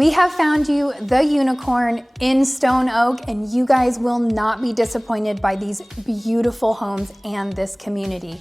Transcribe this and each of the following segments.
We have found you the unicorn in Stone Oak, and you guys will not be disappointed by these beautiful homes and this community.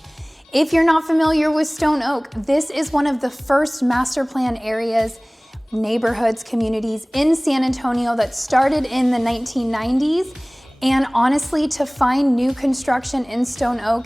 If you're not familiar with Stone Oak, this is one of the first master plan areas, neighborhoods, communities in San Antonio that started in the 1990s. And honestly, to find new construction in Stone Oak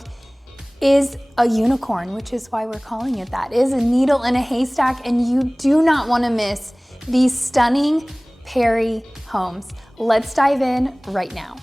is a unicorn, which is why we're calling it that. It is a needle in a haystack, and you do not want to miss these stunning Perry homes. Let's dive in right now.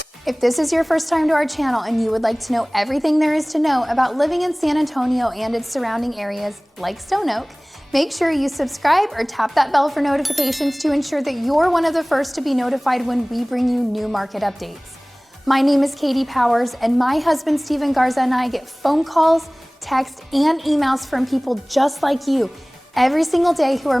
If this is your first time to our channel and you would like to know everything there is to know about living in San Antonio and its surrounding areas like Stone Oak, make sure you subscribe or tap that bell for notifications to ensure that you're one of the first to be notified when we bring you new market updates. My name is Katie Powers, and my husband Steven Garza and I get phone calls, texts, and emails from people just like you every single day who are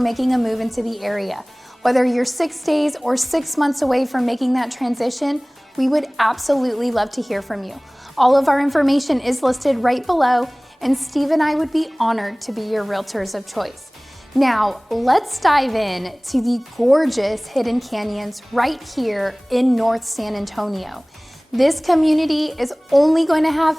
making a move into the area. Whether you're 6 days or 6 months away from making that transition, we would absolutely love to hear from you. All of our information is listed right below, and Steve and I would be honored to be your realtors of choice. Now, let's dive in to the gorgeous hidden canyons right here in North San Antonio. This community is only going to have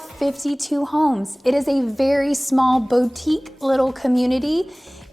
52 homes. It is a very small boutique little community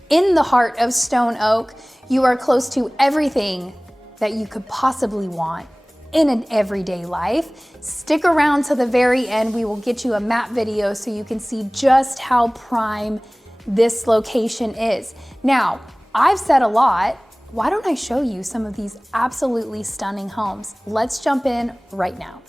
in the heart of Stone Oak. You are close to everything that you could possibly want in an everyday life. Stick around to the very end. We will get you a map video so you can see just how prime this location is. Now, I've said a lot. Why don't I show you some of these absolutely stunning homes? Let's jump in right now.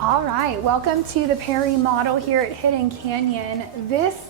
All right, welcome to the Perry model here at Hidden Canyon. This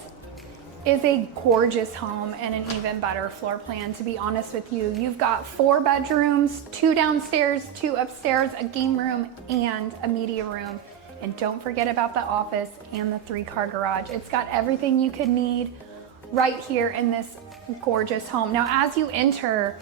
is a gorgeous home and an even better floor plan, to be honest with you. You've got 4 bedrooms, 2 downstairs, 2 upstairs, a game room, and a media room. And don't forget about the office and the 3-car garage. It's got everything you could need right here in this gorgeous home. Now, as you enter,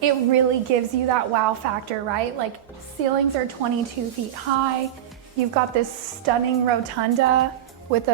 it really gives you that wow factor, right? Like, ceilings are 22 feet high. You've got this stunning rotunda with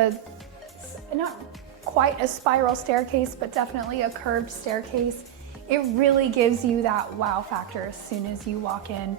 not quite a spiral staircase, but definitely a curved staircase. It really gives you that wow factor as soon as you walk in.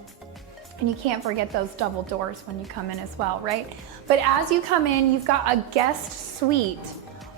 And you can't forget those double doors when you come in as well, right? But as you come in, you've got a guest suite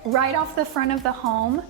right off the front of the home.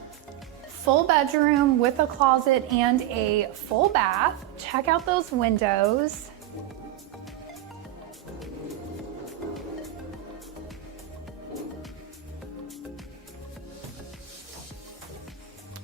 Full bedroom with a closet and a full bath. Check out those windows.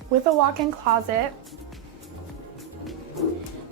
With a walk-in closet.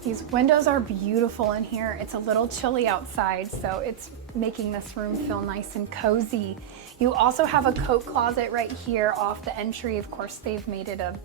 These windows are beautiful in here. It's a little chilly outside, so it's making this room feel nice and cozy. You also have a coat closet right here off the entry. Of course, they've made it a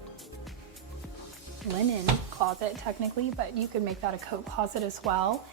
linen closet technically, but you could make that a coat closet as well.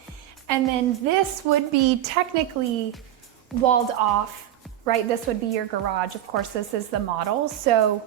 And then this would be technically walled off, right? This would be your garage. Of course, this is the model, so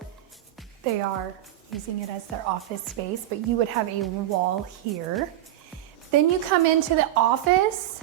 they are using it as their office space, but you would have a wall here. Then you come into the office.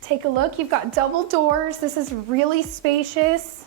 Take a look, you've got double doors. This is really spacious.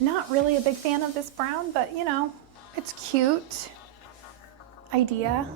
Not really a big fan of this brown, but you know, it's cute idea.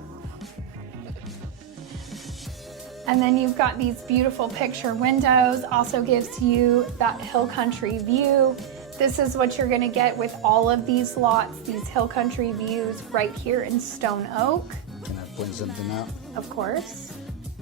And then you've got these beautiful picture windows, also gives you that hill country view. This is what you're gonna get with all of these lots, these hill country views right here in Stone Oak. Can I point something out? Of course.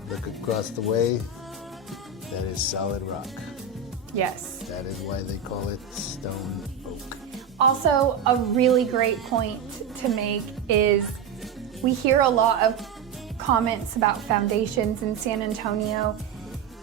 Look across the way, that is solid rock. Yes. That is why they call it Stone Oak. Also, a really great point to make is we hear a lot of comments about foundations in San Antonio.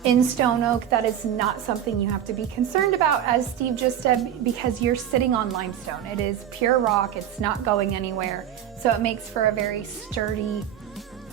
In Stone Oak, that is not something you have to be concerned about, as Steve just said, because you're sitting on limestone. It is pure rock, it's not going anywhere. So it makes for a very sturdy,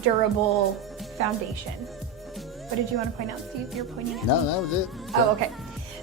durable foundation. What did you want to point out, Steve? You're pointing at No, me. that was it. Oh, okay.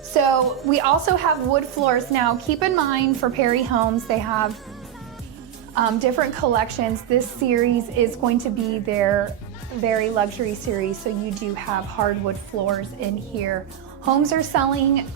So we also have wood floors now. Keep in mind for Perry Homes, they have different collections. This series is going to be their very luxury series, so you do have hardwood floors in here. Homes are selling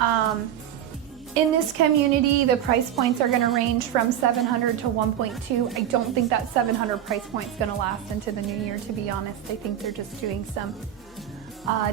in this community. The price points are going to range from $700 to $1.2. I don't think that $700 price point is going to last into the new year, to be honest. I think they're just doing some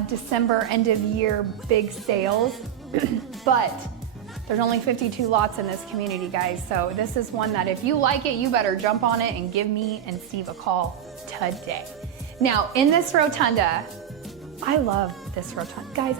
December end of year big sales, but there's only 52 lots in this community, guys. So this is one that if you like it, you better jump on it and give me and Steve a call today. Now, in this rotunda, I love this rotunda. Guys,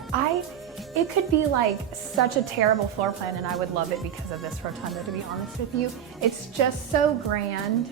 it could be like such a terrible floor plan and I would love it because of this rotunda, to be honest with you. It's just so grand.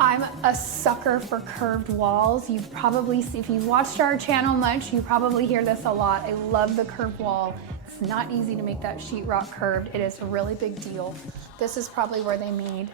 I'm a sucker for curved walls. You've probably, if you've watched our channel much, you probably hear this a lot. I love the curved wall. It's not easy to make that sheetrock curved. It is a really big deal. This is probably where they made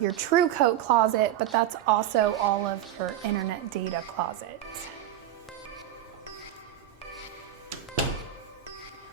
your true coat closet, but that's also all of your internet data closet.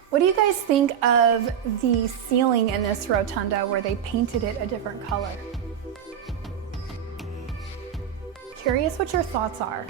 What do you guys think of the ceiling in this rotunda where they painted it a different color? Curious what your thoughts are.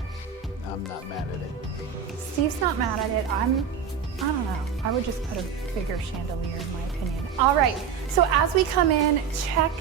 I'm not mad at it. Steve's not mad at it. I don't know. I would just put a bigger chandelier in my opinion. All right, so as we come in, check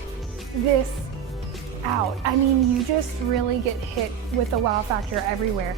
this out. I mean, you just really get hit with the wow factor everywhere.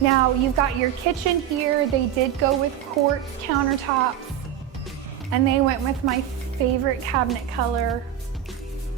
Now, you've got your kitchen here. They did go with quartz countertops, and they went with my favorite cabinet color,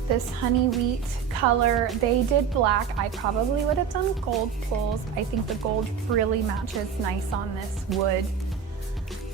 this honey wheat color. They did black. I probably would have done gold pulls. I think the gold really matches nice on this wood.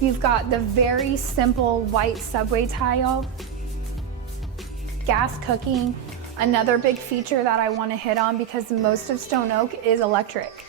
You've got the very simple white subway tile, gas cooking. Another big feature that I want to hit on because most of stone oak is electric.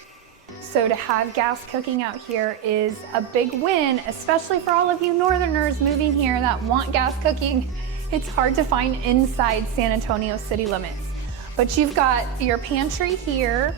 So to have gas cooking out here is a big win, especially for all of you northerners moving here that want gas cooking. It's hard to find inside San Antonio city limits. But you've got your pantry here,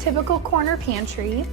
typical corner pantry.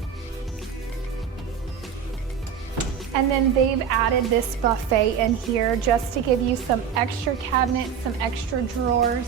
And then they've added this buffet in here just to give you some extra cabinets, some extra drawers.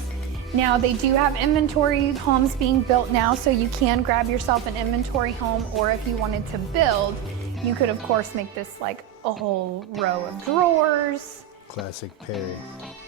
Now they do have inventory homes being built now, so you can grab yourself an inventory home, or if you wanted to build, you could of course make this like a whole row of drawers. Classic Perry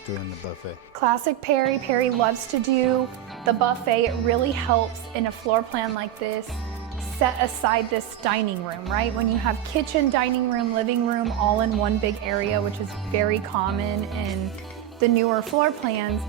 doing the buffet. Classic Perry. Perry loves to do the buffet. It really helps in a floor plan like this set aside this dining room, right? When you have kitchen, dining room, living room all in one big area, which is very common in the newer floor plans,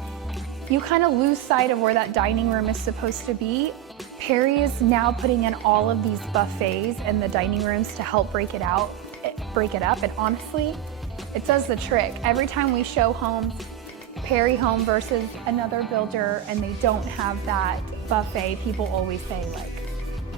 you kind of lose sight of where that dining room is supposed to be. Perry is now putting in all of these buffets in the dining rooms to help break it up, and honestly, it does the trick. Every time we show homes, Perry home versus another builder, and they don't have that buffet, people always say like,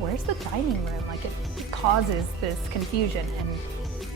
where's the dining room? Like it causes this confusion, and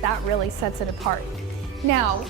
that really sets it apart. Now,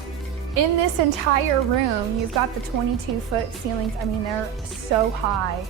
in this entire room, you've got the 22-foot ceilings. I mean, they're so high.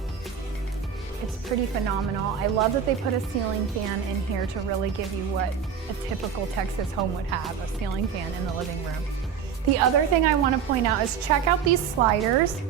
It's pretty phenomenal. I love that they put a ceiling fan in here to really give you what a typical Texas home would have, a ceiling fan in the living room. The other thing I want to point out is check out these sliders.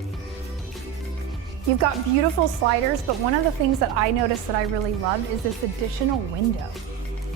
You've got beautiful sliders, but one of the things that I noticed that I really loved is this additional window.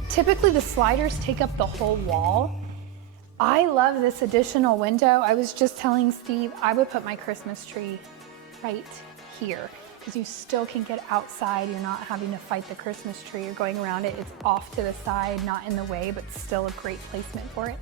Typically the sliders take up the whole wall. I love this additional window. I was just telling Steve, I would put my Christmas tree right here because you still can get outside. You're not having to fight the Christmas tree. You're going around it. It's off to the side, not in the way, but still a great placement for it.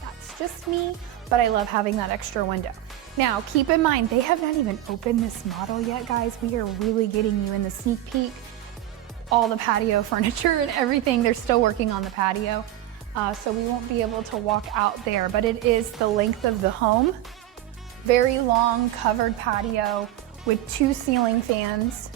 That's just me, but I love having that extra window. Now, keep in mind, they have not even opened this model yet, guys. We are really getting you in the sneak peek. All the patio furniture and everything, they're still working on the patio. So we won't be able to walk out there, but it is the length of the home. Very long covered patio with 2 ceiling fans.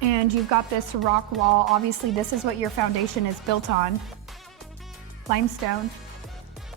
And you've got this rock wall. Obviously, this is what your foundation is built on. Limestone.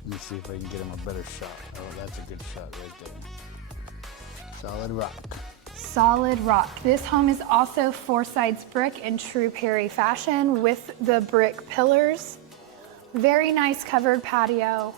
Let me see if I can get him a better shot. Oh, that's a good shot right there. Solid rock. solid rock. This home is also 4 sides brick in true Perry fashion with the brick pillars. Very nice covered patio,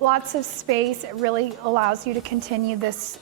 lots of space. It really allows you to continue this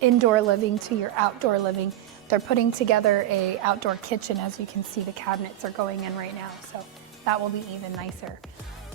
indoor living to your outdoor living. They're putting together a outdoor kitchen. As you can see, the cabinets are going in right now, so that will be even nicer.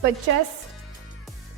But just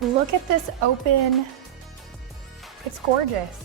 look at this open, it's gorgeous.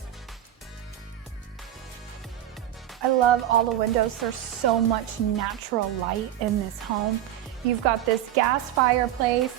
I love all the windows. There's so much natural light in this home. You've got this gas fireplace,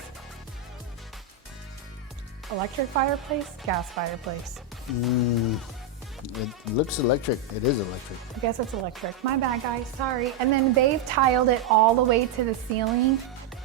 electric fireplace, gas fireplace. It looks electric. It is electric. I guess it's electric. My bad, guys. Sorry. And then they've tiled it all the way to the ceiling,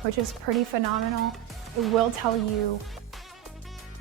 which is pretty phenomenal. It will tell you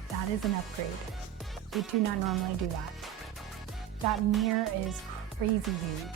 that is an upgrade. We do not normally do that. That mirror is crazy huge.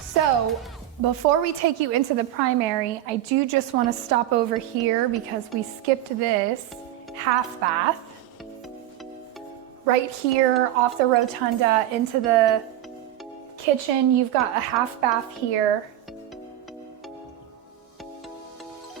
So before we take you into the primary, I do just want to stop over here because we skipped this half bath. Right here off the rotunda into the kitchen, you've got a half bath here.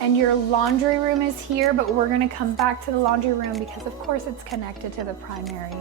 And your laundry room is here, but we're gonna come back to the laundry room because of course it's connected to the primary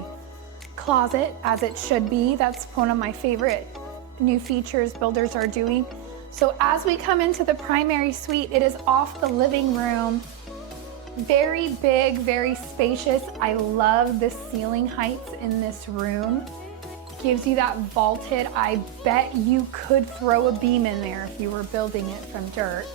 closet, as it should be. That's one of my favorite new features builders are doing. So as we come into the primary suite, it is off the living room. Very big, very spacious. I love the ceiling heights in this room. Gives you that vaulted, I bet you could throw a beam in there if you were building it from dirt.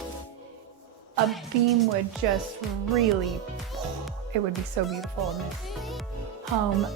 A beam would just really, it would be so beautiful in this home.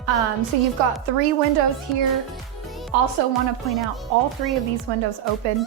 So you've got 3 windows here. Also want to point out all 3 of these windows open.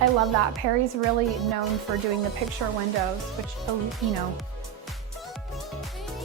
I love that. Perry's really known for doing the picture windows, which, you know,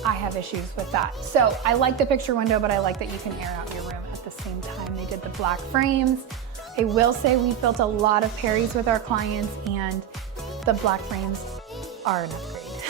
I have issues with that. So I like the picture window, but I like that you can air out your room at the same time. They did the black frames. I will say we've built a lot of Perry's with our clients, and the black frames are an upgrade.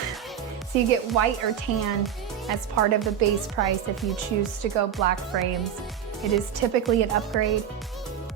So you get white or tan as part of the base price if you choose to go black frames. It is typically an upgrade.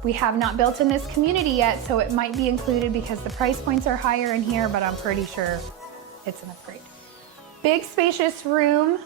We have not built in this community yet, so it might be included because the price points are higher in here, but I'm pretty sure it's an upgrade. Big spacious room.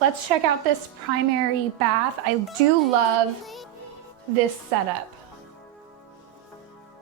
Let's check out this primary bath. I do love this setup.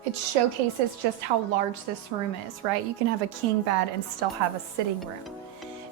It showcases just how large this room is, right? You can have a king bed and still have a sitting room.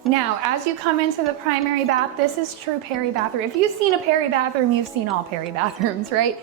Now, as you come into the primary bath, this is true Perry bathroom. If you've seen a Perry bathroom, you've seen all Perry bathrooms, right?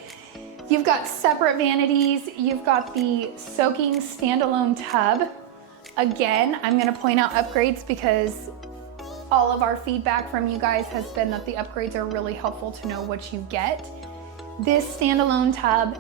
You've got separate vanities. You've got the soaking standalone tub. Again, I'm gonna point out upgrades because all of our feedback from you guys has been that the upgrades are really helpful to know what you get. This standalone tub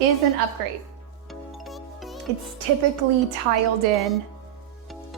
is an upgrade. It's typically tiled in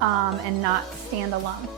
and not standalone.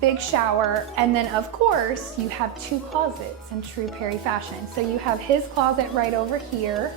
Big shower, and then of course you have 2 closets in true Perry fashion. So you have his closet right over here.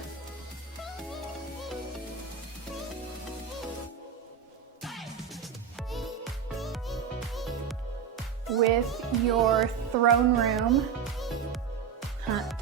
With your throne room,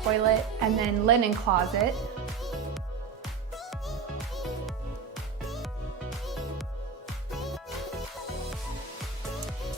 toilet, and then linen closet.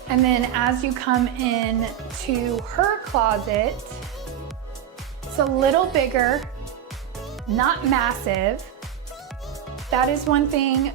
And then as you come in to her closet, it's a little bigger, not massive. That is one thing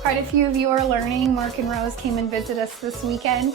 quite a few of you are learning. Mark and Rose came and visited us this weekend.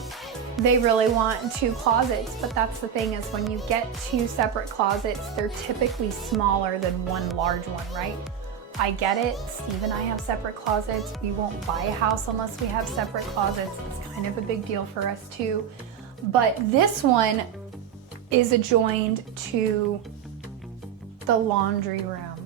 They really want 2 closets, but that's the thing is when you get 2 separate closets, they're typically smaller than one large one, right? I get it. Steve and I have separate closets. We won't buy a house unless we have separate closets. It's kind of a big deal for us too. But this one is adjoined to the laundry room.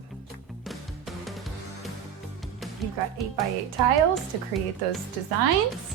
You've got 8x8 tiles to create those designs.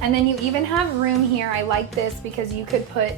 And then you even have room here. I like this because you could put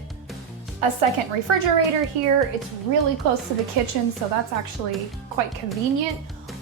a second refrigerator here. It's really close to the kitchen, so that's actually quite convenient.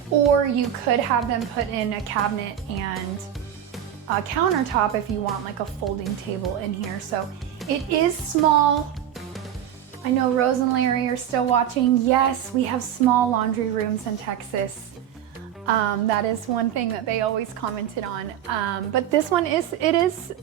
Or you could have them put in a cabinet and countertop if you want like a folding table in here. So it is small. I know Rose and Larry are still watching. Yes, we have small laundry rooms in Texas. That is one thing that they always commented on. But this one is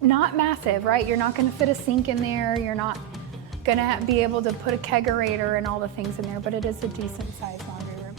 not massive, right? You're not gonna fit a sink in there. You're not gonna be able to put a kegerator and all the things in there, but it is a decent sized laundry room.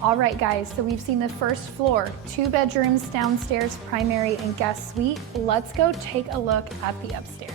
All right, guys, so we've seen the first floor, 2 bedrooms downstairs, primary and guest suite. Let's go take a look at the upstairs.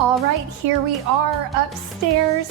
All right, here we are upstairs.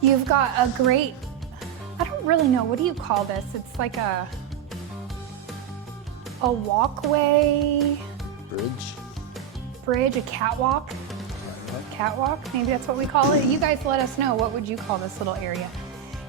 You've got a great, I don't really know, what do you call this? It's like a walkway. Bridge, a catwalk. Catwalk, maybe that's what we call it. You guys let us know, what would you call this little area?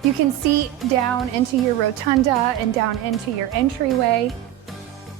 You can see down into your rotunda and down into your entryway.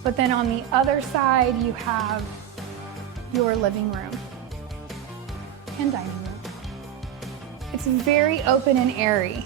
But then on the other side, you have your living room and dining room. It's very open and airy.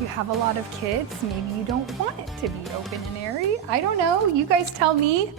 You have a lot of kids, maybe you don't want it to be open and airy. I don't know, you guys tell me.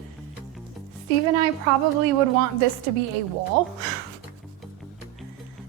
Steve and I probably would want this to be a wall.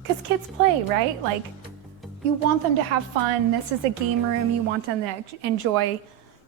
Because kids play, right? Like, you want them to have fun. This is a game room. You want them to enjoy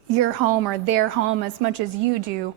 your home or their home as much as you do.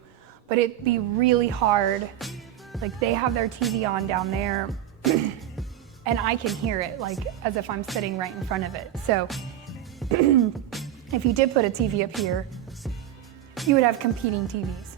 But it'd be really hard. Like, they have their TV on down there and I can hear it, like, as if I'm sitting right in front of it. So if you did put a TV up here, you would have competing TVs.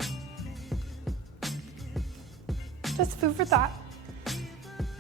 Just food for thought.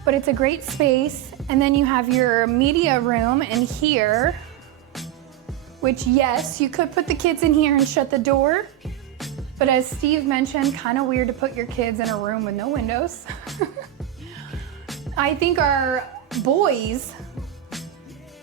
But it's a great space. And then you have your media room in here, which, yes, you could put the kids in here and shut the door. But as Steve mentioned, kind of weird to put your kids in a room with no windows. I think our boys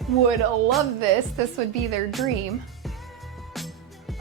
would love this. This would be their dream.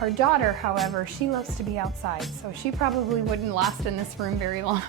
Our daughter, however, she loves to be outside, so she probably wouldn't last in this room very long.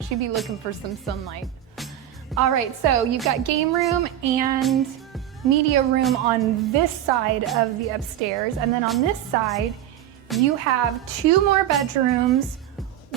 She'd be looking for some sunlight. All right, so you've got game room and media room on this side of the upstairs, and then on this side, you have 2 more bedrooms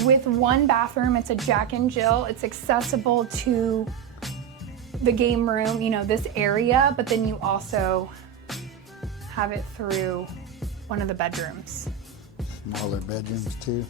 with 1 bathroom. It's a Jack and Jill. It's accessible to the game room, you know, this area, but then you also have it through one of the bedrooms. Smaller bedrooms too.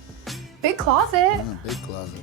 Big closet. Big closet.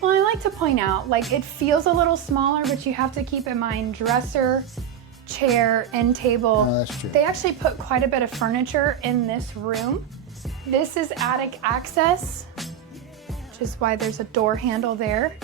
Well, I like to point out, like, it feels a little smaller, but you have to keep in mind dresser, chair, end table. Oh, that's true. They actually put quite a bit of furniture in this room. This is attic access, which is why there's a door handle there.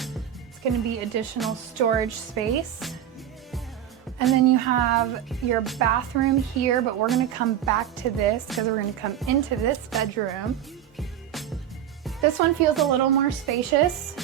It's going to be additional storage space. And then you have your bathroom here, but we're going to come back to this because we're going to come into this bedroom. This one feels a little more spacious.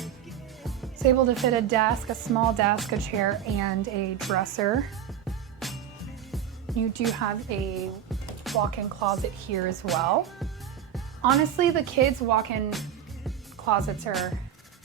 It's able to fit a desk, a small desk, a chair, and a dresser. You do have a walk-in closet here as well. Honestly, the kids' walk-in closets are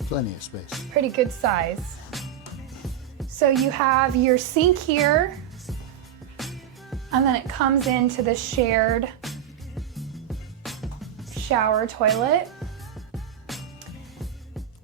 Plenty of space. pretty good size. So you have your sink here, and then it comes into the shared shower toilet.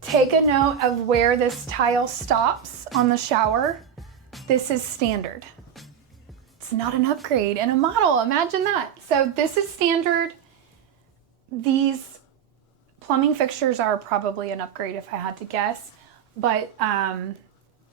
Take a note of where this tile stops on the shower. This is standard. It's not an upgrade in a model, imagine that. So this is standard. These plumbing fixtures are probably an upgrade if I had to guess, but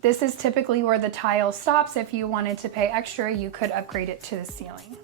this is typically where the tile stops. If you wanted to pay extra, you could upgrade it to the ceiling.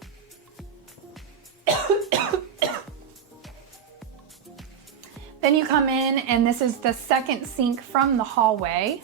Then you come in, and this is the second sink from the hallway.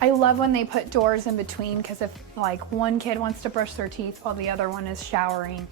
I love when they put doors in between, because if like one kid wants to brush their teeth while the other one is showering,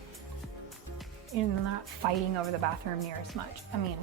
you're not fighting over the bathroom near as much. I mean,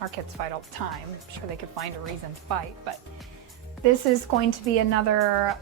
our kids fight all the time. I'm sure they could find a reason to fight, but this is going to be another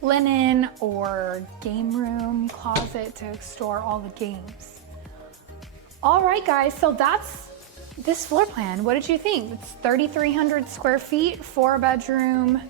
linen or game room closet to store all the games. All right, guys, so that's this floor plan, what did you think? It's 3,300 square feet, 4-bedroom,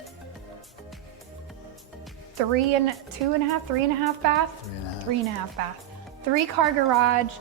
3.5 bath, 3.5 bath, 3-car garage.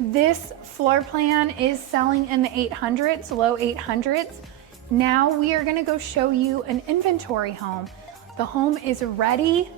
This floor plan is selling in the 800s, low 800s. Now we are gonna go show you an inventory home. The home is ready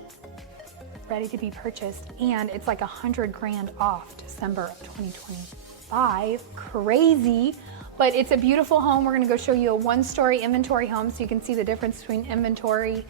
to be purchased, and it's like 100 grand off December of 2025. Crazy, but it's a beautiful home. We're gonna go show you a 1-story inventory home so you can see the difference between inventory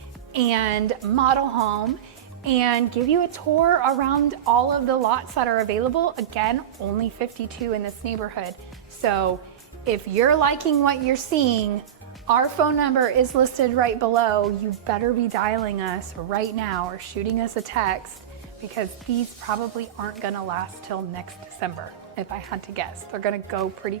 and model home, and give you a tour around all of the lots that are available. Again, only 52 in this neighborhood. So if you're liking what you're seeing, our phone number is listed right below. You better be dialing us right now or shooting us a text, because these probably aren't gonna last till next December, if I had to guess. They're gonna go pretty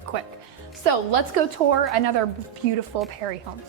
quick. So let's go tour another beautiful Perry home.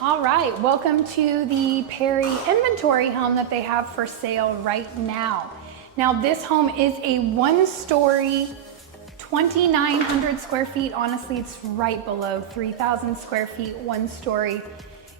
All right, welcome to the Perry inventory home that they have for sale right now. Now this home is a 1-story, 2,900 square feet. Honestly, it's right below 3,000 square feet, 1-story.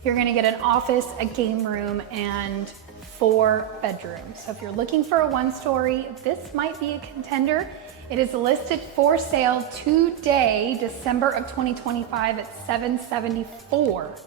You're gonna get an office, a game room, and 4 bedrooms. So if you're looking for a 1-story, this might be a contender. It is listed for sale today, December of 2025 at $774.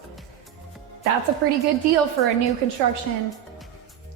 That's a pretty good deal for a new construction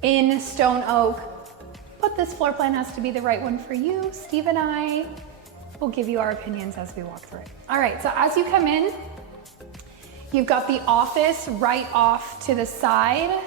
in Stone Oak, but this floor plan has to be the right one for you. Steve and I will give you our opinions as we walk through it. All right, so as you come in, you've got the office right off to the side.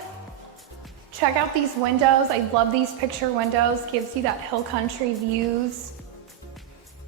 Check out these windows. I love these picture windows. Gives you that hill country views.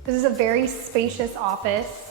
This is a very spacious office.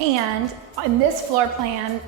And in this floor plan,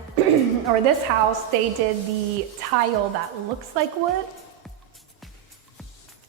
or this house, they did the tile that looks like wood.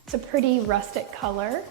It's a pretty rustic color.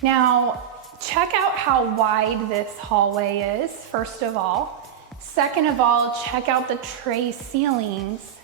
Now, check out how wide this hallway is, first of all. Second of all, check out the tray ceilings.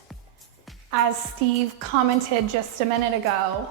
As Steve commented just a minute ago,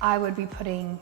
I would be putting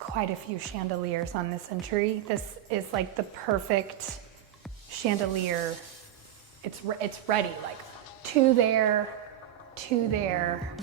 quite a few chandeliers on this entry. This is like the perfect chandelier. It's ready, like 2 there, 2 there.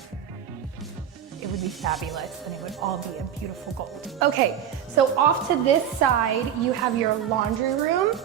It would be fabulous, and it would all be a beautiful gold. Okay, so off to this side, you have your laundry room.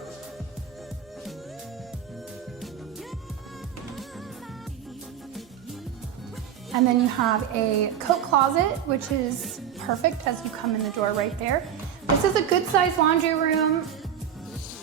And then you have a coat closet, which is perfect as you come in the door right there. This is a good sized laundry room.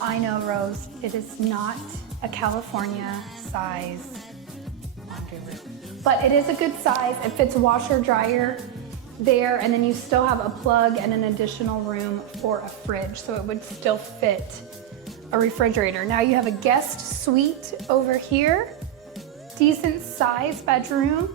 I know, Rose, it is not a California size laundry room, but it is a good size. It fits washer dryer there, and then you still have a plug and an additional room for a fridge, so it would still fit a refrigerator. Now you have a guest suite over here, decent sized bedroom,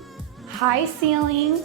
high ceilings.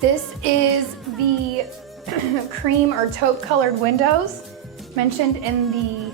This is the cream or taupe colored windows. Mentioned in the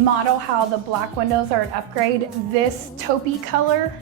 model how the black windows are an upgrade. This taupey color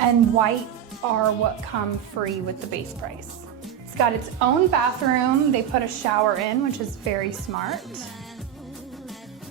and white are what come free with the base price. It's got its own bathroom. They put a shower in, which is very smart.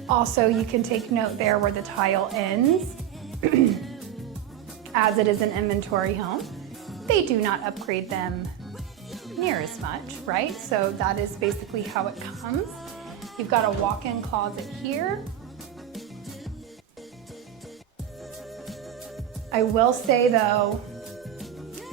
Also, you can take note there where the tile ends. As it is an inventory home, they do not upgrade them near as much, right? So that is basically how it comes. You've got a walk-in closet here. I will say though,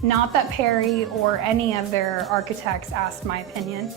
not that Perry or any of their architects asked my opinion,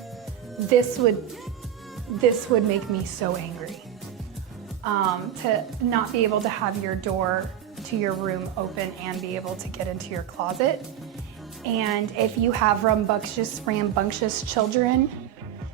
this would make me so angry. To not be able to have your door to your room open and be able to get into your closet. And if you have rambunctious children,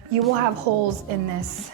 you will have holes in this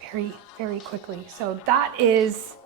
very, very quickly. So that is,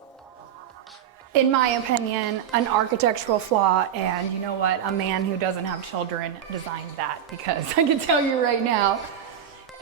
in my opinion, an architectural flaw. And you know what? A man who doesn't have children designed that, because I can tell you right now,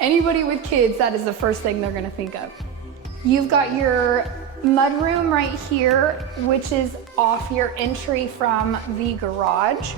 Anybody with kids, that is the first thing they're gonna think of. You've got your mudroom right here, which is off your entry from the garage.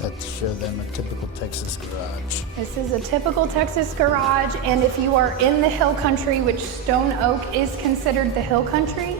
Let's show them a typical Texas garage. This is a typical Texas garage, and if you are in the hill country, which Stone Oak is considered the hill country,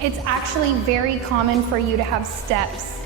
it's actually very common for you to have steps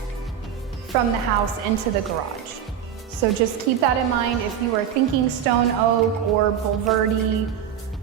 from the house into the garage. So just keep that in mind if you are thinking Stone Oak or Bulverde,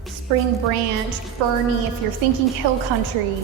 Spring Branch, Bernie. If you're thinking hill country,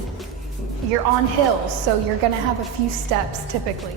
you're on hills, so you're gonna have a few steps typically.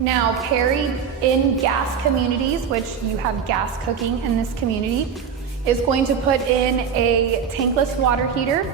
Now, Perry in gas communities, which you have gas cooking in this community, is going to put in a tankless water heater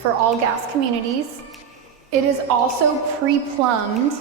for all gas communities. It is also pre-plumbed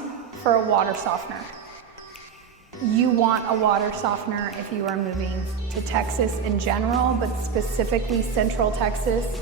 for a water softener. You want a water softener if you are moving to Texas in general, but specifically Central Texas,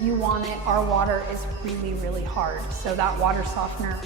you want it. Our water is really, really hard. So that water softener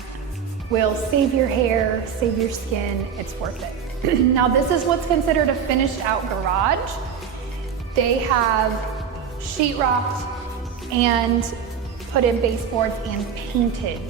will save your hair, save your skin, it's worth it. Now this is what's considered a finished out garage. They have sheetrocked and put in baseboards and painted.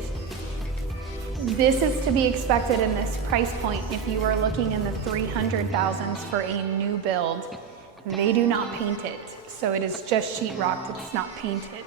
This is to be expected in this price point if you are looking in the 300,000s for a new build. They do not paint it, so it is just sheetrocked, it's not painted.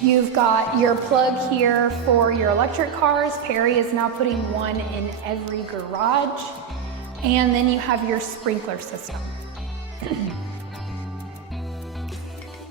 You've got your plug here for your electric cars. Perry is now putting one in every garage. And then you have your sprinkler system. Did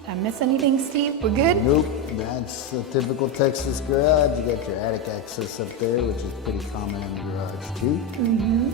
I miss anything, Steve? We're good? Nope, that's a typical Texas garage. You got your attic access up there, which is pretty common in the garage too.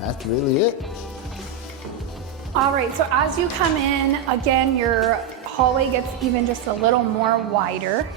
That's really it. All right, so as you come in, again, your hallway gets even just a little more wider.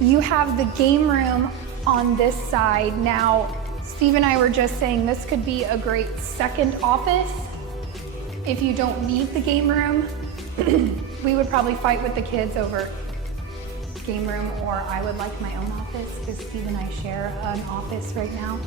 You have the game room on this side. Now, Steve and I were just saying this could be a great second office. If you don't need the game room, we would probably fight with the kids over game room, or I would like my own office because Steve and I share an office right now.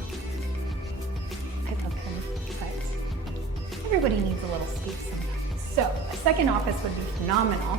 I love him, but everybody needs a little space sometimes. So a second office would be phenomenal.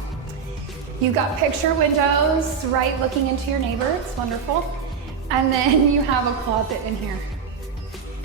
You've got picture windows, right, looking into your neighbor, it's wonderful. And then you have a closet in here.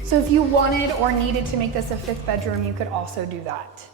So if you wanted or needed to make this a fifth bedroom, you could also do that.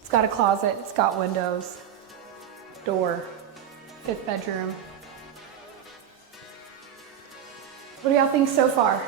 It's got a closet, it's got windows, door, fifth bedroom. What do y'all think so far?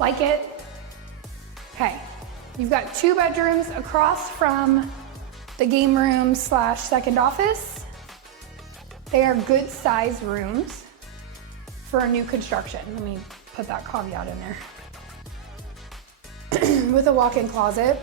Like it? Okay, you've got 2 bedrooms across from the game room / second office. They are good size rooms for a new construction. Let me put that caveat in there. With a walk-in closet.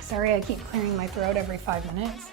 Sorry, I keep clearing my throat every 5 minutes.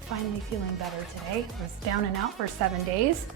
Finally feeling better today. I was down and out for 7 days.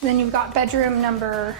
Then you've got bedroom number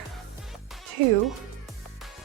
2,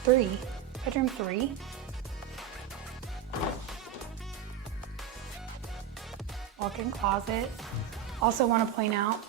3, bedroom 3. Walk-in closet. Also want to point out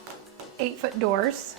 8-foot doors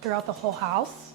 throughout the whole house.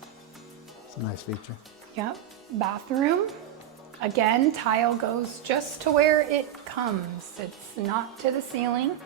It's a nice feature. Yep. Bathroom. Again, tile goes just to where it comes. It's not to the ceiling.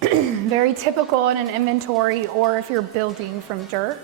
Very typical in an inventory or if you're building from dirt.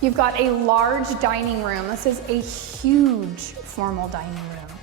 You've got a large dining room. This is a huge formal dining room.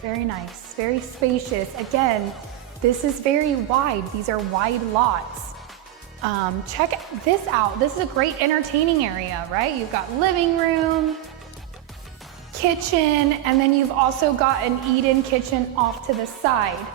Very nice, very spacious. Again, this is very wide. These are wide lots. Check this out. This is a great entertaining area, right? You've got living room, kitchen, and then you've also got an eat-in kitchen off to the side.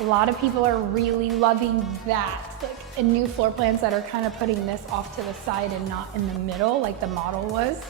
A lot of people are really loving that. Like in new floor plans that are kind of putting this off to the side and not in the middle like the model was.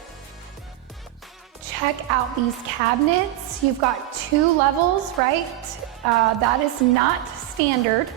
Check out these cabinets. You've got 2 levels, right? That is not standard.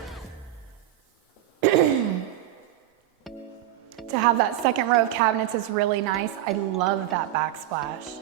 To have that second row of cabinets is really nice. I love that backsplash.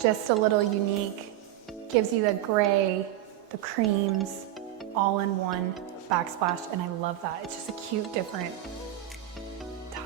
Just a little unique. Gives you the gray, the creams, all in one backsplash, and I love that. It's just a cute, different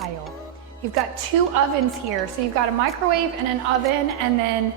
tile. You've got 2 ovens here. So you've got a microwave and an oven, and then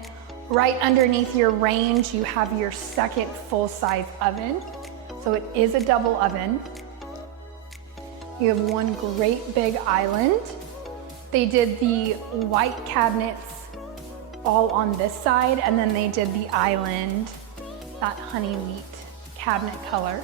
right underneath your range, you have your second full-size oven. So it is a double oven. You have one great big island. They did the white cabinets all on this side, and then they did the island, that honey wheat cabinet color.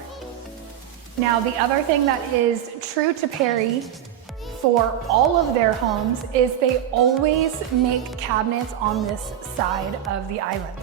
Now, the other thing that is true to Perry for all of their homes is they always make cabinets on this side of the island.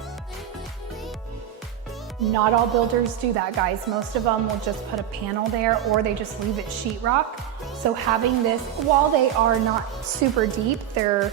Not all builders do that, guys. Most of them will just put a panel there, or they just leave it sheetrock. So having this, while they are not super deep, they're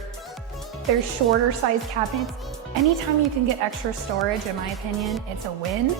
shorter size cabinets. Anytime you can get extra storage, in my opinion, it's a win.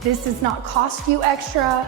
This does not cost you extra.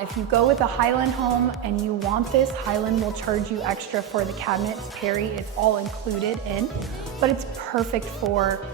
If you go with a Highland home and you want this, Highland will charge you extra for the cabinets. Perry is all included in, but it's perfect for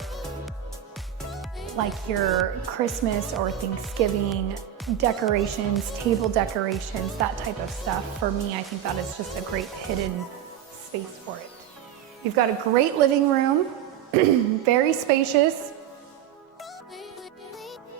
like your Christmas or Thanksgiving decorations, table decorations, that type of stuff. For me, I think that is just a great hidden space for it. You've got a great living room, very spacious.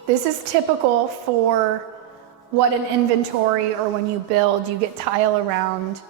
This is typical for what an inventory, or when you build, you get tile around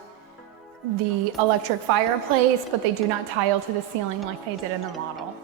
the electric fireplace, but they do not tile to the ceiling like they did in the model.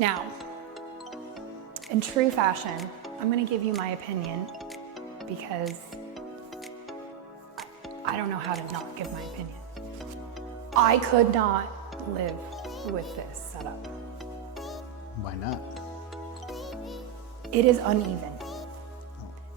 Now, in true fashion, I'm gonna give you my opinion because I don't know how to not give my opinion. I could not live with this setup. Why not? It is uneven.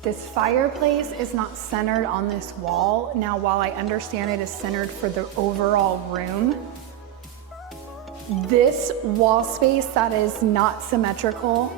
This fireplace is not centered on this wall. Now, while I understand it is centered for the overall room, this wall space that is not symmetrical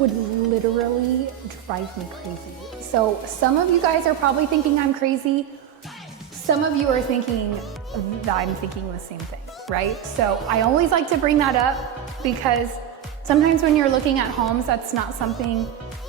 would literally drive me crazy. So some of you guys are probably thinking I'm crazy. Some of you are thinking that I'm thinking the same thing, right? So I always like to bring that up because sometimes when you're looking at homes, that's not something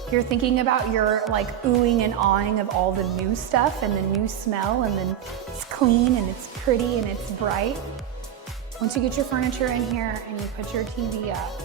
you're thinking about. You're like oohing and awing of all the new stuff and the new smell, and then it's clean and it's pretty and it's bright. Once you get your furniture in here and you put your TV up,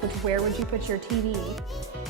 which where would you put your TV?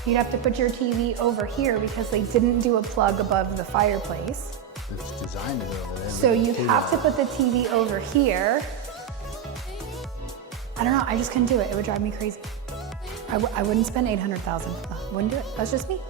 You'd have to put your TV over here because they didn't do a plug above the fireplace. It's designed over there. So you have to put the TV over here. I don't know, I just couldn't do it. It would drive me crazy. I wouldn't spend $800,000 for that. Wouldn't do it. That's just me.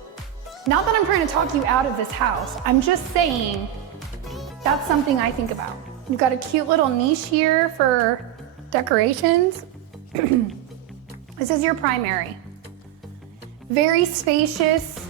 Not that I'm trying to talk you out of this house. I'm just saying that's something I think about. You've got a cute little niche here for decorations. This is your primary. Very spacious.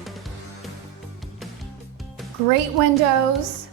Great windows.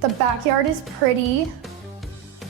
The backyard is pretty.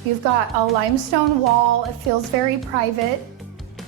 You've got a limestone wall. It feels very private.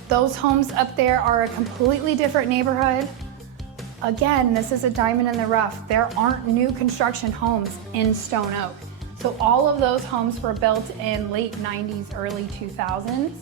Those homes up there are a completely different neighborhood. Again, this is a diamond in the rough. There aren't new construction homes in Stone Oak. So all of those homes were built in late 90s, early 2000s.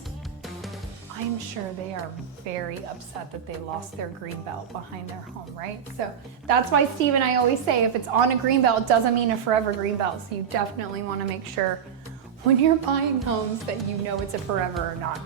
I'm sure they are very upset that they lost their green belt behind their home, right? So that's why Steve and I always say if it's on a green belt, it doesn't mean a forever green belt. So you definitely want to make sure when you're buying homes that you know it's a forever or not.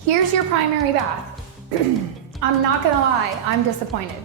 Here's your primary bath. I'm not gonna lie, I'm disappointed.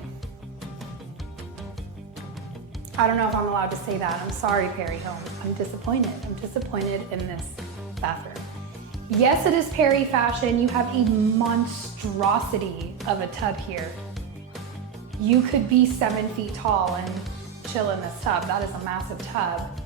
I don't know if I'm allowed to say that. I'm sorry, Perry Homes. I'm disappointed. I'm disappointed in this bathroom. Yes, it is Perry fashion. You have a monstrosity of a tub here. You could be 7 feet tall and chill in this tub. That is a massive tub.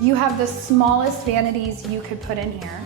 You have the smallest vanities you could put in here.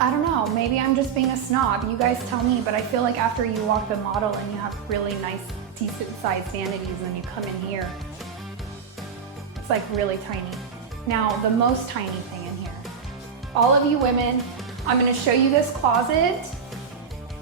I don't know, maybe I'm just being a snob. You guys tell me, but I feel like after you walk the model and you have really nice, decent sized vanities and you come in here, it's like really tiny. Now, the most tiny thing in here. All of you women, I'm gonna show you this closet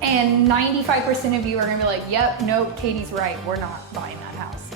and 95% of you are gonna be like, yep, nope, Katie's right, we're not buying that house.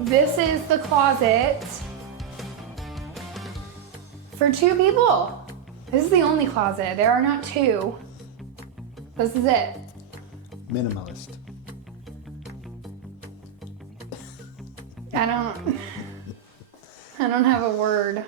This is the closet for 2 people. This is the only closet. There are not 2. This is it. Minimalist. I don't have a word.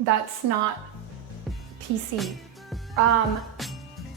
That's not PC.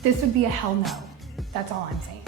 This would be a hell no. That's all I'm saying.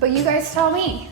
But you guys tell me.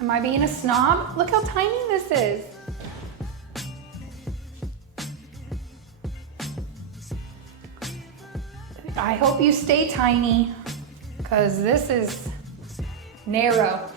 Am I being a snob? Look how tiny this is. I hope you stay tiny, because this is narrow.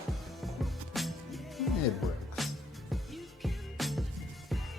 It works.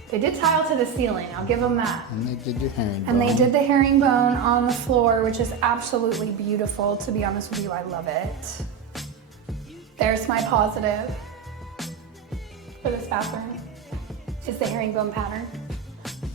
They did tile to the ceiling, I'll give them that. And they did your herringbone. And they did the herringbone on the floor, which is absolutely beautiful. To be honest with you, I love it. There's my positive for this bathroom, is the herringbone pattern.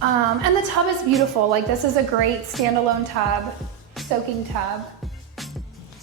And the tub is beautiful. Like, this is a great standalone tub, soaking tub.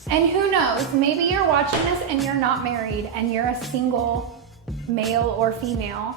And who knows, maybe you're watching this and you're not married and you're a single male or female.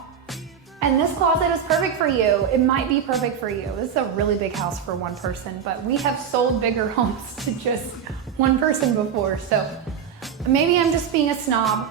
And this closet is perfect for you. It might be perfect for you. This is a really big house for one person, but we have sold bigger homes to just one person before. So maybe I'm just being a snob.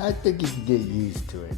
I think you can get used to it.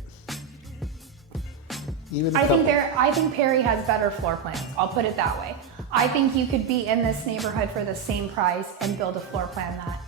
I think Perry has better floor plans. I'll put it that way. I think you could be in this neighborhood for the same price and build a floor plan that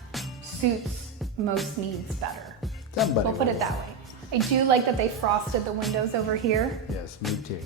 suits most needs better. We'll put it that way. I do like that they frosted the windows over here. Yes, me too.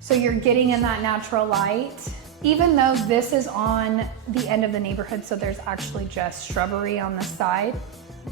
So you're getting in that natural light. Even though this is on the end of the neighborhood, so there's actually just shrubbery on the side.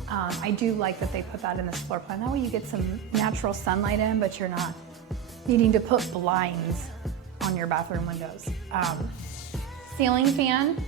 I do like that they put that in this floor plan. That way you get some natural sunlight in, but you're not needing to put blinds on your bathroom windows. Ceiling fan.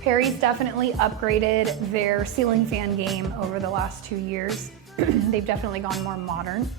Perry's definitely upgraded their ceiling fan game over the last 2 years. They've definitely gone more modern.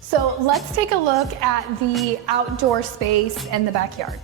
So let's take a look at the outdoor space and the backyard.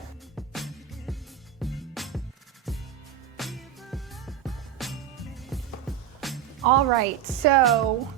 All right, so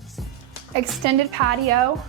extended patio.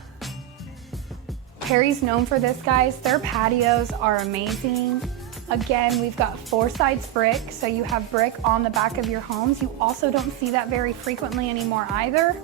Perry's known for this, guys. Their patios are amazing. Again, we've got 4 sides brick, so you have brick on the back of your homes. You also don't see that very frequently anymore either.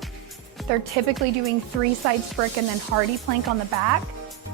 They're typically doing 3 sides brick and then hardy plank on the back.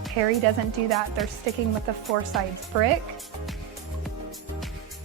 Perry doesn't do that. They're sticking with the 4 sides brick.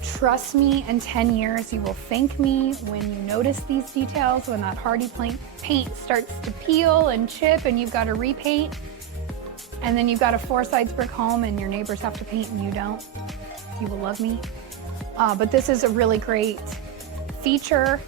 Trust me, in 10 years, you will thank me when you notice these details, when that hardy plank paint starts to peel and chip and you've got to repaint. And then you've got a 4 sides brick home and your neighbors have to paint and you don't. You will love me. But this is a really great feature.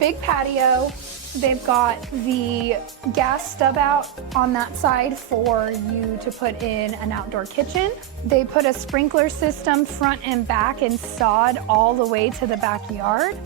Big patio. They've got the gas stub out on that side for you to put in an outdoor kitchen. They put a sprinkler system front and back and sod all the way to the backyard.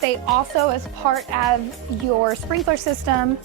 They also, as part of your sprinkler system,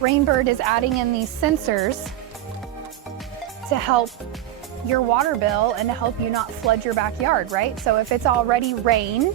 Rainbird is adding in these sensors to help your water bill and to help you not flood your backyard, right? So if it's already rained,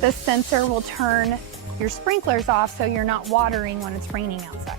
the sensor will turn your sprinklers off so you're not watering when it's raining outside.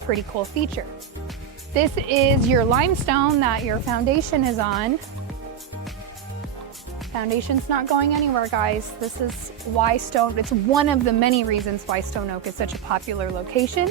Pretty cool feature. This is your limestone that your foundation is on. Foundation's not going anywhere, guys. This is why it's one of the many reasons why Stone Oak is such a popular location,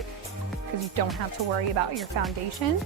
because you don't have to worry about your foundation.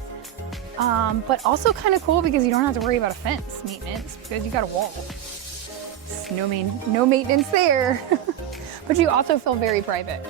But also kind of cool because you don't have to worry about a fence maintenance because you got a wall. No maintenance there. But you also feel very private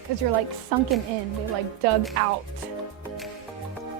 because you're like sunken in. They like dug out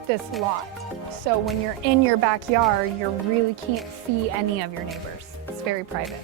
this lot. So when you're in your backyard, you really can't see any of your neighbors. It's very private.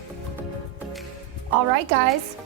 All right, guys.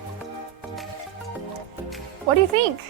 What do you think?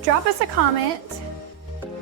Drop us a comment.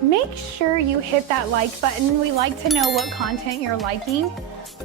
Make sure you hit that like button. We like to know what content you're liking.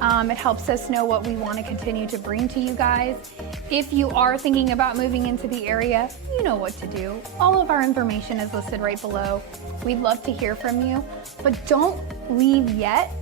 It helps us know what we want to continue to bring to you guys. If you are thinking about moving into the area, you know what to do. All of our information is listed right below. We'd love to hear from you, but don't leave yet.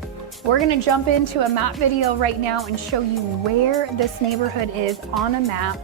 We're gonna jump into a map video right now and show you where this neighborhood is on a map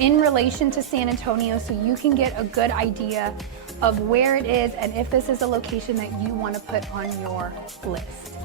in relation to San Antonio so you can get a good idea of where it is and if this is a location that you want to put on your list.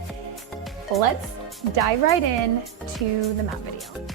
Let's dive right in to the map video.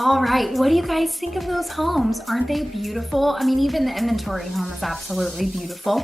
All right, what do you guys think of those homes? Aren't they beautiful? I mean, even the inventory home is absolutely beautiful.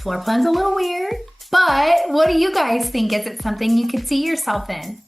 Floor plan's a little weird, but what do you guys think? Is it something you could see yourself in?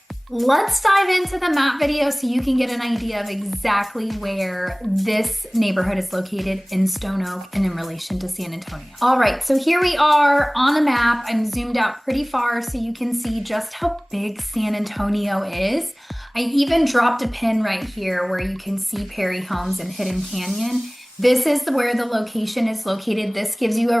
Let's dive into the map video so you can get an idea of exactly where this neighborhood is located in Stone Oak and in relation to San Antonio. All right, so here we are on the map. I'm zoomed out pretty far so you can see just how big San Antonio is. I even dropped a pin right here where you can see Perry Homes and Hidden Canyon. This is where the location is located. This gives you a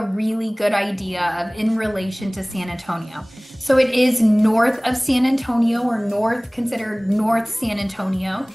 really good idea of in relation to San Antonio. So it is north of San Antonio, or considered North San Antonio.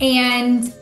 And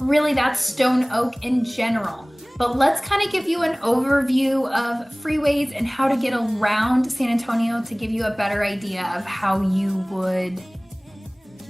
really that's Stone Oak in general. But let's kind of give you an overview of freeways and how to get around San Antonio to give you a better idea of how you would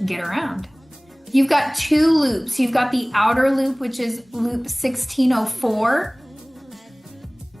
get around. You've got two loops. You've got the outer loop, which is loop 1604.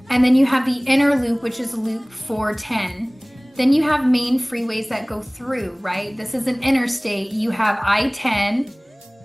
And then you have the inner loop, which is loop 410. Then you have main freeways that go through, right? This is an interstate. You have I-10,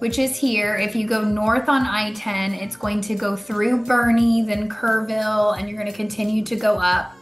which is here. If you go north on I-10, it's going to go through Bernie, then Kerrville, and you're going to continue to go up.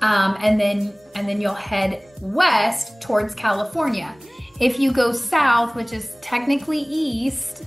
And then you'll head west towards California. If you go south, which is technically east,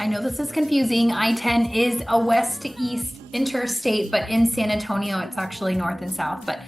I know this is confusing. I-10 is a west to east interstate, but in San Antonio, it's actually north and south. But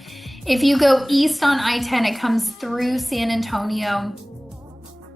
if you go east on I-10, it comes through San Antonio,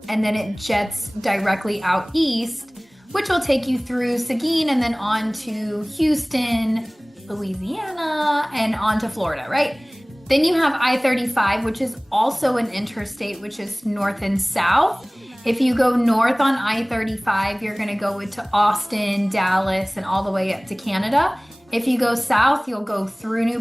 and then it jets directly out east, which will take you through Seguin and then on to Houston, Louisiana, and on to Florida, right? Then you have I-35, which is also an interstate, which is north and south. If you go north on I-35, you're gonna go into Austin, Dallas, and all the way up to Canada. If you go south, you'll go through New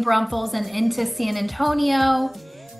Braunfels and into San Antonio.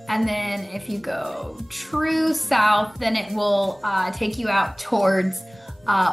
And then if you go true south, then it will take you out towards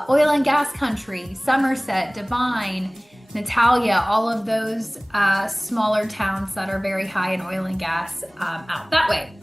oil and gas country, Somerset, Devine, Natalia, all of those smaller towns that are very high in oil and gas out that way.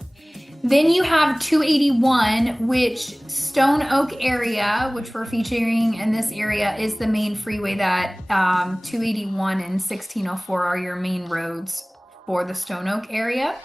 Then you have 281, which Stone Oak area, which we're featuring in this area, is the main freeway that 281 and 1604 are your main roads for the Stone Oak area.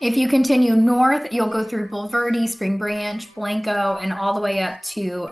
If you continue north, you'll go through Bulverde, Spring Branch, Blanco, and all the way up to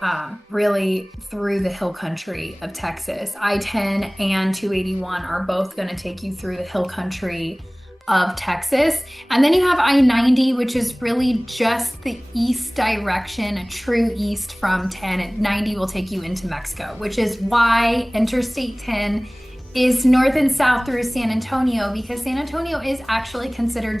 really through the hill country of Texas. I-10 and 281 are both going to take you through the hill country of Texas. And then you have I-90, which is really just the east direction, a true east from 10. And 90 will take you into Mexico, which is why Interstate 10 is north and south through San Antonio, because San Antonio is actually considered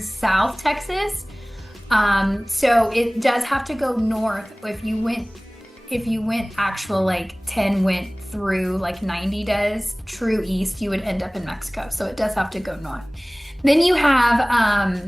South Texas. So it does have to go north. If you went actual, like 10 went through like 90 does, true east, you would end up in Mexico. So it does have to go north. Then you have,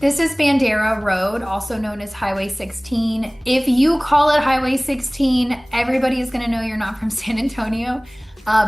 this is Bandera Road, also known as Highway 16. If you call it Highway 16, everybody is gonna know you're not from San Antonio.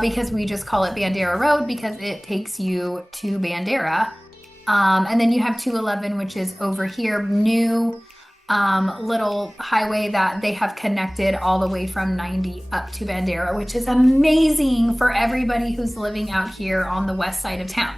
Because we just call it Bandera Road because it takes you to Bandera. And then you have 211, which is over here, new little highway that they have connected all the way from 90 up to Bandera, which is amazing for everybody who's living out here on the west side of town.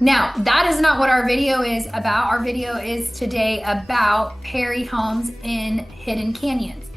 Now, that is not what our video is about. Our video is today about Perry Homes in Hidden Canyons.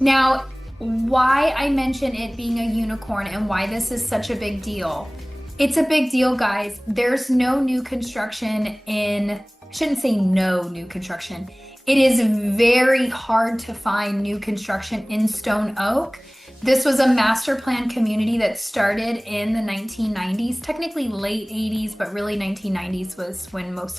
Now, why I mention it being a unicorn and why this is such a big deal. It's a big deal, guys. There's no new construction I shouldn't say no new construction. It is very hard to find new construction in Stone Oak. This was a master plan community that started in the 1990s, technically late 80s, but really 1990s was when most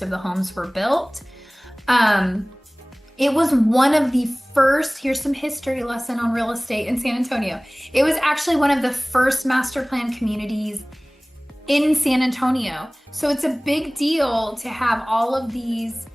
of the homes were built. It was one of the first, here's some history lesson on real estate in San Antonio. It was actually one of the first master plan communities in San Antonio. So it's a big deal to have all of these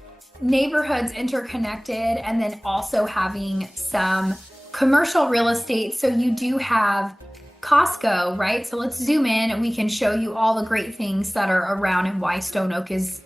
neighborhoods interconnected and then also having some commercial real estate. So you do have Costco, right? So let's zoom in and we can show you all the great things that are around and why Stone Oak is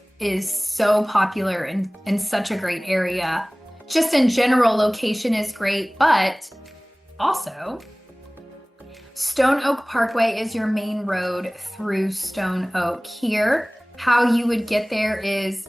so popular and such a great area just in general, location is great, but also Stone Oak Parkway is your main road through Stone Oak. Here, how you would get there is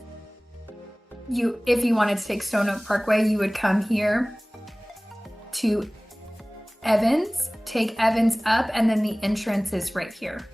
if you wanted to take Stone Oak Parkway, you would come here to Evans, take Evans up, and then the entrance is right here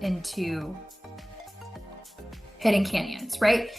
into Hidden Canyons, right?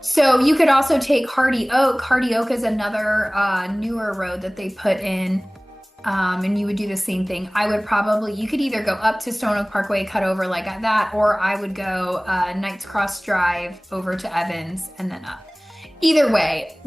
So you could also take Hardy Oak. Hardy Oak is another newer road that they put in, and you would do the same thing. You could either go up to Stone Oak Parkway, cut over like that, or I would go Knights Cross Drive over to Evans and then up. Either way,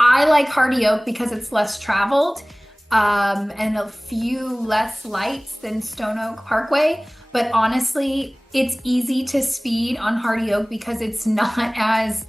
I like Hardy Oak because it's less traveled and a few less lights than Stone Oak Parkway. But honestly, it's easy to speed on Hardy Oak because it's not as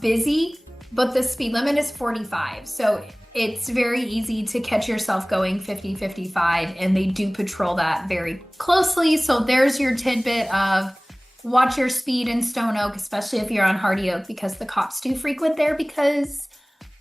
busy, but the speed limit is 45. So it's very easy to catch yourself going 50, 55, and they do patrol that very closely. So there's your tidbit of watch your speed in Stone Oak, especially if you're on Hardy Oak, because the cops do frequent there. Because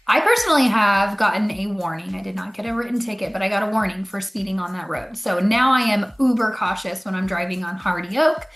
I personally have gotten a warning. I did not get a written ticket, but I got a warning for speeding on that road. So now I am uber cautious when I'm driving on Hardy Oak.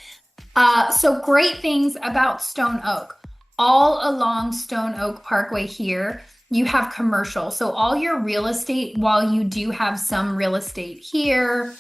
So great things about Stone Oak. All along Stone Oak Parkway here, you have commercial. So all your real estate, while you do have some real estate here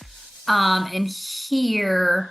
and here,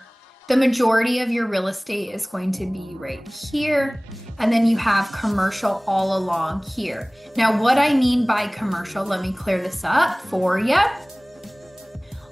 the majority of your real estate is going to be right here. And then you have commercial all along here. Now, what I mean by commercial, let me clear this up for you.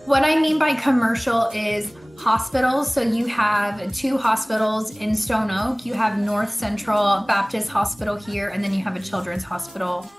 What I mean by commercial is hospitals. So you have 2 hospitals in Stone Oak. You have North Central Baptist Hospital here, and then you have a children's hospital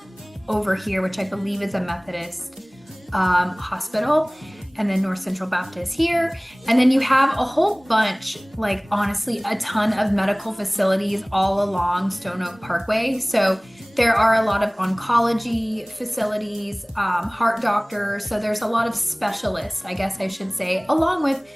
over here, which I believe is a Methodist hospital, and then North Central Baptist here. And then you have a whole bunch, like honestly, a ton of medical facilities all along Stone Oak Parkway. So there are a lot of oncology facilities, heart doctors. So there's a lot of specialists, I guess I should say, along with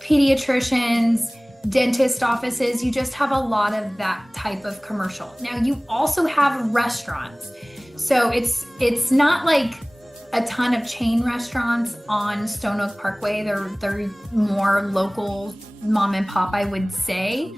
pediatricians, dentist offices. You just have a lot of that type of commercial. Now you also have restaurants. So it's not like a ton of chain restaurants on Stone Oak Parkway. They're more local mom and pop, I would say.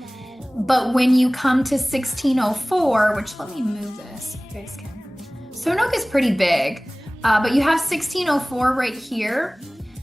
But when you come to 1604, which let me move this, you guys can. Stone Oak is pretty big, but you have 1604 right here.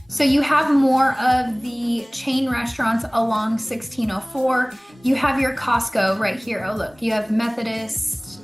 So you have more of the chain restaurants along 1604. You have your Costco right here. Oh, look, you have Methodist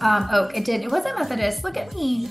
Oak. It wasn't Methodist. Look at me.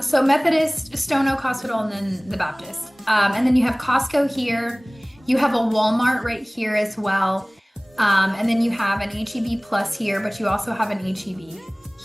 So Methodist, Stone Oak Hospital, and then the Baptist. And then you have Costco here. You have a Walmart right here as well. And then you have an H-E-B Plus here, but you also have an H-E-B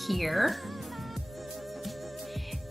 here.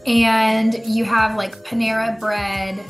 And you have like Panera Bread.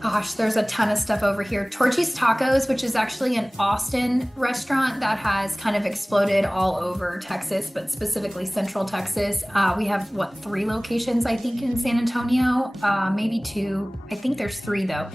Gosh, there's a ton of stuff over here. Torchy's Tacos, which is actually an Austin restaurant that has kind of exploded all over Texas, but specifically Central Texas. We have, 3 locations, I think, in San Antonio, maybe 2. I think there's 3 though.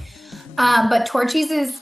But Torchy's is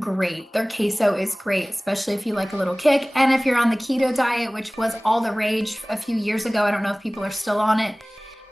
great. Their queso is great, especially if you like a little kick. And if you're on the keto diet, which was all the rage a few years ago, I don't know if people are still on it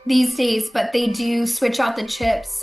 these days, but they do switch out the chips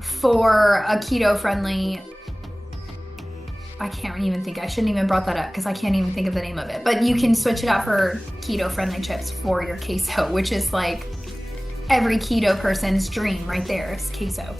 for a keto friendly. I shouldn't even brought that up because I can't even think of the name of it, but you can switch it out for keto friendly chips for your queso, which is like every keto person's dream right there is queso.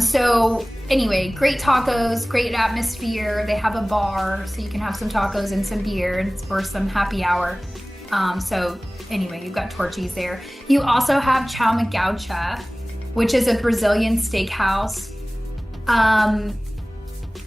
So anyway, great tacos, great atmosphere. They have a bar, so you can have some tacos and some beer or some happy hour. So anyway, you've got Torchy's there. You also have Chow Magaucha, which is a Brazilian steakhouse.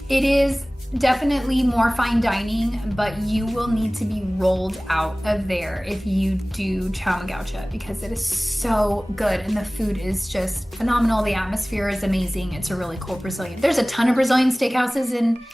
It is definitely more fine dining, but you will need to be rolled out of there if you do Chow Magaucha because it is so good and the food is just phenomenal. The atmosphere is amazing. It's a really cool Brazilian. There's a ton of Brazilian steakhouses in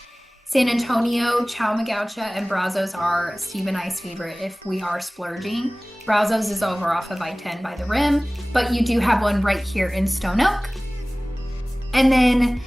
San Antonio. Chow Magaucha and Brazos are Steve and I's favorite if we are splurging. Brazos is over off of I-10 by the Rim, but you do have one right here in Stone Oak. And then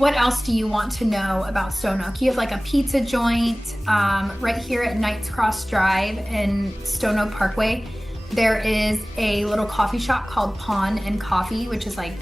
what else do you want to know about Stone Oak? You have like a pizza joint right here at Knights Cross Drive in Stone Oak Parkway. There is a little coffee shop called Pan and Coffee, which is like,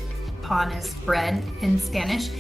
pan is bread in Spanish.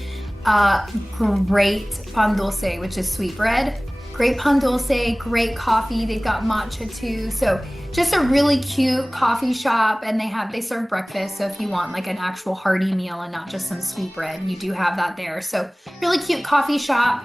Great pan dulce, which is sweet bread. Great pan dulce, great coffee. They've got matcha too. So just a really cute coffee shop, and they serve breakfast. So if you want like an actual hearty meal and not just some sweet bread, you do have that there. So really cute coffee shop.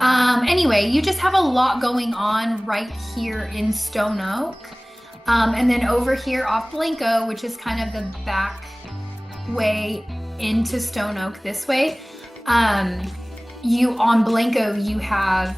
Anyway, you just have a lot going on right here in Stone Oak. And then over here off Blanco, which is kind of the back way into Stone Oak this way, on Blanco, you have,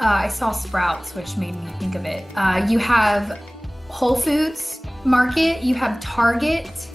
I saw Sprouts, which made me think of it. You have Whole Foods Market, you have Target,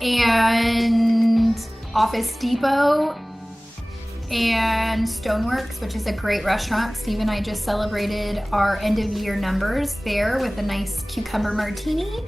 and Office Depot, and Stoneworks, which is a great restaurant. Steve and I just celebrated our end of year numbers there with a nice cucumber martini.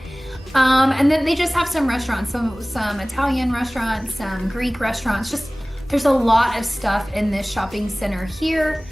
And then they just have some restaurants, some Italian restaurants, some Greek restaurants. Just there's a lot of stuff in this shopping center here.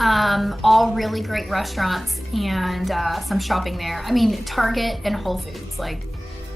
All really great restaurants and some shopping there. I mean, Target and Whole Foods, like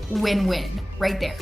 win-win right there.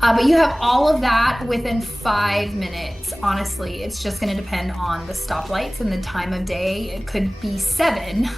But you have all of that within 5 minutes. Honestly, it's just going to depend on the stoplights and the time of day. It could be 7.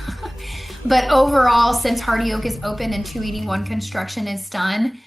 But overall, since Hardy Oak is open and 281 construction is done,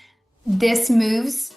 this moves.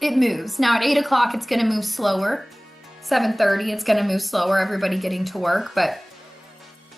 It moves. Now at 8 o'clock, it's going to move slower. 7:30, it's going to move slower, everybody getting to work. But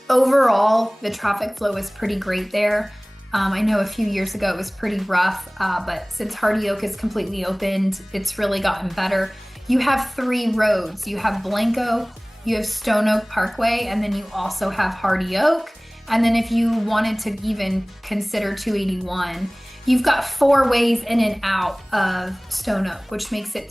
overall, the traffic flow is pretty great there. I know a few years ago it was pretty rough, but since Hardy Oak is completely opened, it's really gotten better. You have 3 roads. You have Blanco, you have Stone Oak Parkway, and then you also have Hardy Oak. And then if you wanted to even consider 281, you've got 4 ways in and out of Stone Oak, which makes it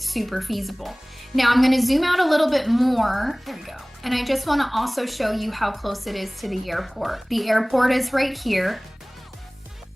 super feasible. Now I'm going to zoom out a little bit more. There we go. And I just want to also show you how close it is to the airport. The airport is right here.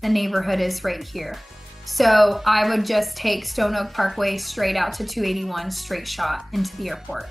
The neighborhood is right here. So I would just take Stone Oak Parkway straight out to 281, straight shot into the airport.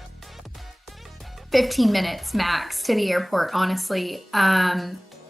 15 minutes max to the airport, honestly.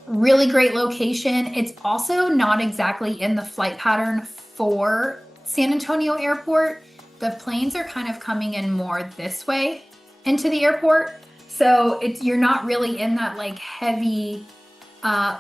Really great location. It's also not exactly in the flight pattern for San Antonio Airport. The planes are kind of coming in more this way into the airport. So you're not really in that like heavy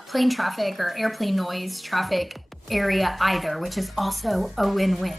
plane traffic or airplane noise traffic area either, which is also a win-win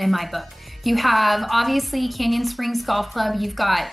in my book. You have obviously Canyon Springs Golf Club. You've got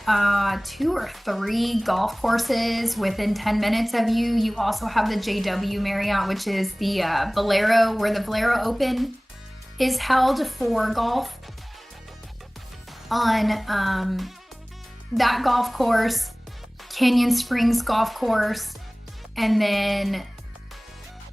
2 or 3 golf courses within 10 minutes of you. You also have the JW Marriott, which is the Valero, where the Valero Open is held for golf on that golf course, Canyon Springs Golf Course, and then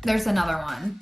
there's another one.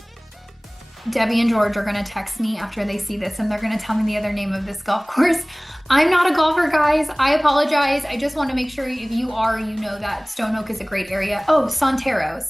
Debbie and George are going to text me after they see this and they're going to tell me the other name of this golf course. I'm not a golfer, guys. I apologize. I just want to make sure if you are, you know that Stone Oak is a great area. Oh, Santera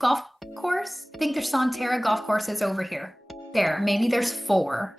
Golf Course. I think there's Santera Golf Courses over here. There, maybe there's 4.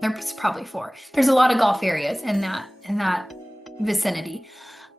There's probably 4. There's a lot of golf areas in that vicinity.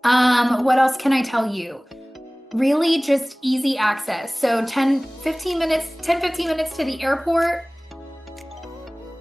What else can I tell you? Really just easy access. So 10-15 minutes to the airport.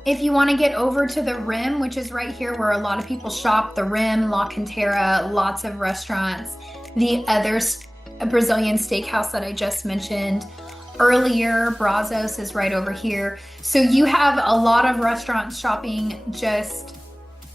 If you want to get over to the Rim, which is right here where a lot of people shop, the Rim, La Cantera, lots of restaurants. The other Brazilian steakhouse that I just mentioned earlier, Brazos, is right over here. So you have a lot of restaurants shopping just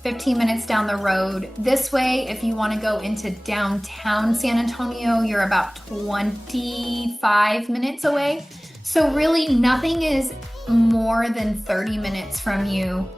15 minutes down the road. This way, if you want to go into downtown San Antonio, you're about 25 minutes away. So really nothing is more than 30 minutes from you,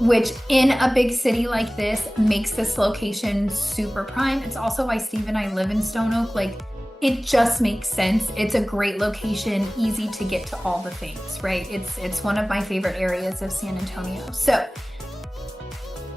which in a big city like this makes this location super prime. It's also why Steve and I live in Stone Oak. Like, it just makes sense. It's a great location, easy to get to all the things, right? It's one of my favorite areas of San Antonio. So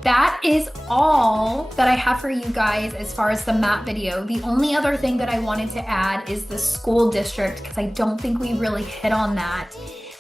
that is all that I have for you guys as far as the map video. The only other thing that I wanted to add is the school district, because I don't think we really hit on that.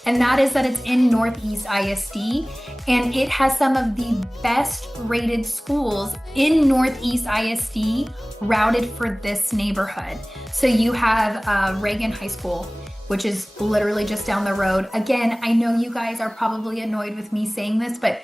and that is that it's in Northeast ISD, and it has some of the best rated schools in Northeast ISD routed for this neighborhood. So you have Reagan High School, which is literally just down the road. Again, I know you guys are probably annoyed with me saying this, but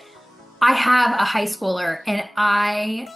I have a high schooler and I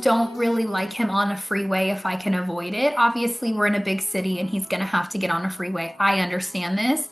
don't really like him on a freeway if I can avoid it. Obviously, we're in a big city and he's gonna have to get on a freeway. I understand this,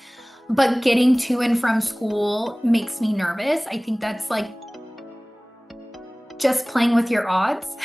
but getting to and from school makes me nervous. I think that's like just playing with your odds,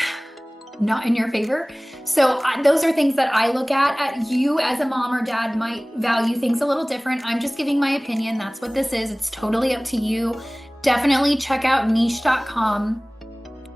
not in your favor. So those are things that I look at. You as a mom or dad might value things a little different. I'm just giving my opinion. That's what this is. It's totally up to you. Definitely check out niche.com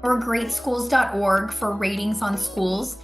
or greatschools.org for ratings on schools.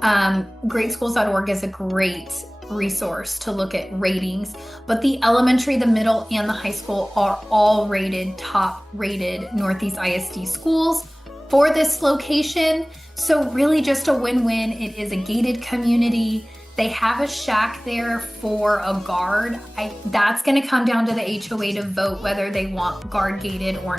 Greatschools.org is a great resource to look at ratings, but the elementary, the middle, and the high school are all rated, top rated Northeast ISD schools for this location. So really just a win-win. It is a gated community. They have a shack there for a guard. That's gonna come down to the HOA to vote whether they want guard gated or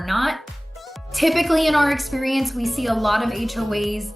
not. Typically in our experience, we see a lot of HOAs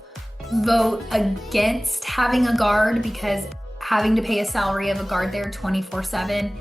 vote against having a guard because having to pay a salary of a guard there 24/7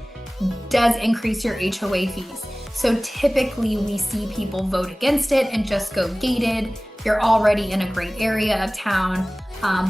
does increase your HOA fees. So typically we see people vote against it and just go gated. You're already in a great area of town,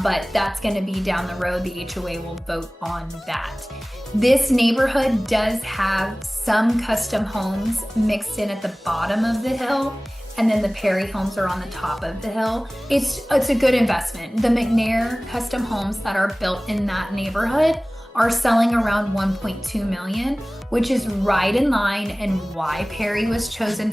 but that's gonna be down the road. The HOA will vote on that. This neighborhood does have some custom homes mixed in at the bottom of the hill, and then the Perry homes are on the top of the hill. It's a good investment. The McNair custom homes that are built in that neighborhood are selling around 1.2 million, which is right in line and why Perry was chosen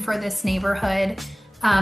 for this neighborhood,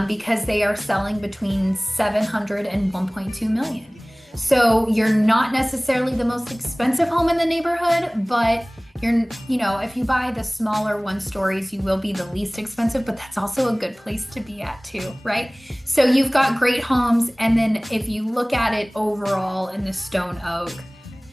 because they are selling between 700 and 1.2 million. So you're not necessarily the most expensive home in the neighborhood, but if you buy the smaller one stories, you will be the least expensive, but that's also a good place to be at too, right? So you've got great homes. And then if you look at it overall in the Stone Oak,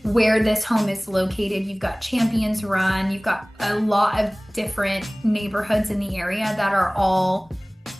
where this home is located, you've got Champions Run, you've got a lot of different neighborhoods in the area that are all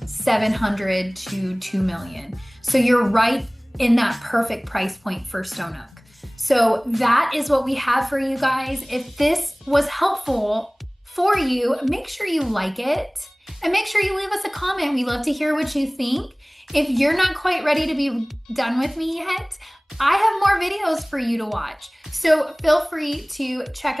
700 to 2 million. So you're right in that perfect price point for Stone Oak. So that is what we have for you guys. If this was helpful for you, make sure you like it and make sure you leave us a comment. We love to hear what you think. If you're not quite ready to be done with me yet, I have more videos for you to watch. So feel free to check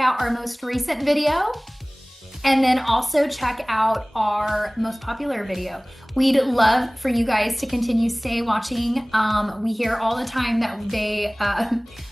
out our most recent video and then also check out our most popular video. We'd love for you guys to continue stay watching. We hear all the time that they,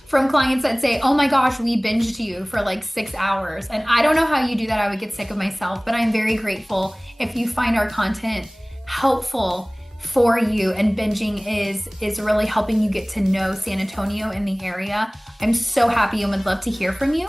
from clients that say, oh my gosh, we binged you for like 6 hours. And I don't know how you do that. I would get sick of myself, but I'm very grateful if you find our content helpful for you, and binging is really helping you get to know San Antonio and the area. I'm so happy and would love to hear from you.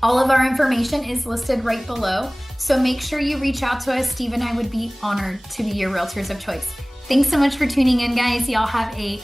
All of our information is listed right below, so make sure you reach out to us. Steve and I would be honored to be your realtors of choice. Thanks so much for tuning in, guys. Y'all have a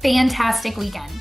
fantastic weekend.